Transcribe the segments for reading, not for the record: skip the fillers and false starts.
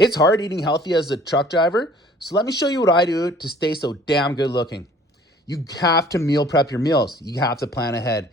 It's hard eating healthy as a truck driver, so let me show you what I do to stay so damn good looking. You have to meal prep your meals. You have to plan ahead.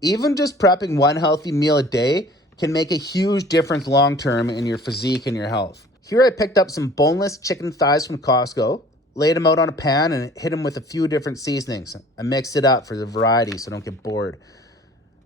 Even just prepping one healthy meal a day can make a huge difference long term in your physique and your health. Here I picked up some boneless chicken thighs from Costco, laid them out on a pan and hit them with a few different seasonings. I mixed it up for the variety so I don't get bored.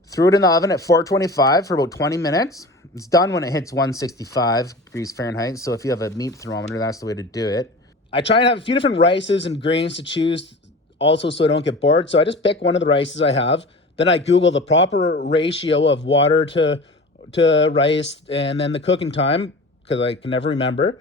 Threw it in the oven at 425 for about 20 minutes. It's done when it hits 165 degrees Fahrenheit. So if you have a meat thermometer, that's the way to do it. I try and have a few different rices and grains to choose also so I don't get bored. So I just pick one of the rices I have. Then I Google the proper ratio of water to rice and then the cooking time because I can never remember.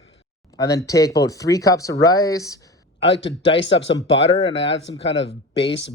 I then take about 3 cups of rice. I like to dice up some butter and add some kind of base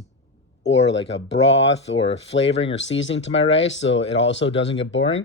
or like a broth or flavoring or seasoning to my rice so it also doesn't get boring.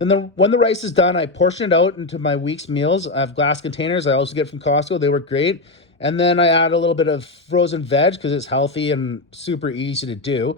Then when the rice is done, I portion it out into my week's meals. I have glass containers I also get from Costco. They work great. And then I add a little bit of frozen veg because it's healthy and super easy to do.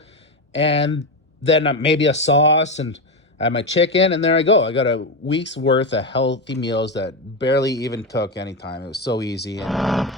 And then maybe a sauce and I have my chicken and there I go. I got a week's worth of healthy meals that barely even took any time. It was so easy. And